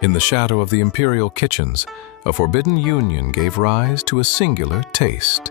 In the shadow of the imperial kitchens, a forbidden union gave rise to a singular taste.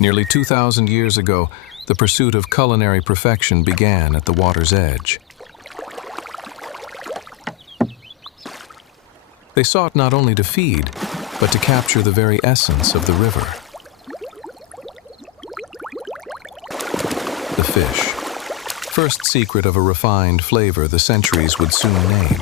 Nearly 2,000 years ago, the pursuit of culinary perfection began at the water's edge. They sought not only to feed, but to capture the very essence of the river. The fish. First secret of a refined flavor the centuries would soon name.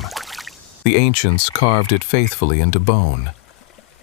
The ancients carved it faithfully into bone.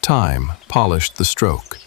Time polished the stroke,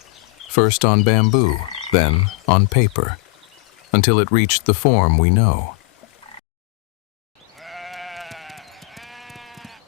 first on bamboo, then on paper, until it reached the form we know.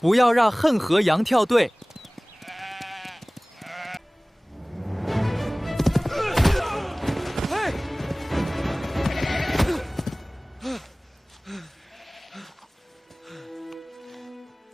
不要让恨河羊跳队。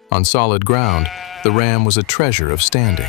On solid ground, the ram was a treasure of standing.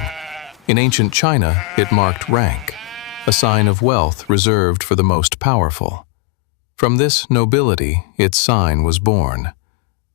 In ancient China, it marked rank, a sign of wealth reserved for the most powerful. From this nobility, its sign was born.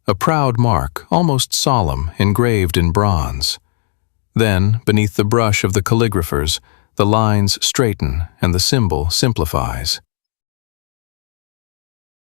A proud mark, almost solemn, engraved in bronze. Then, beneath the brush of the calligraphers, the lines straighten and the symbol simplifies.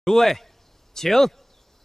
诸位，请，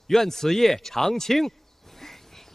愿此夜长青。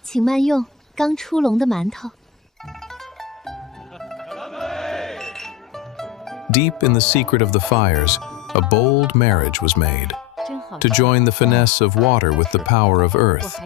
请慢用刚出笼的馒头。 Deep in the secret of the fires, a bold marriage was made. To join the finesse of water with the power of earth,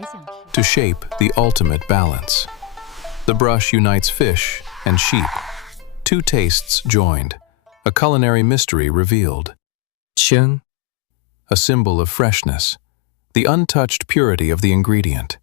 to shape the ultimate balance. The brush unites fish and sheep. Two tastes joined, a culinary mystery revealed. xiān, a symbol of freshness, the untouched purity of the ingredient.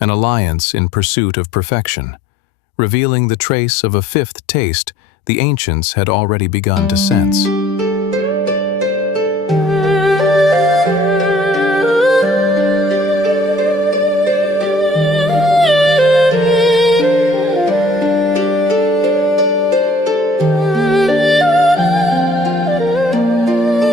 An alliance in pursuit of perfection, revealing the trace of a fifth taste the ancients had already begun to sense.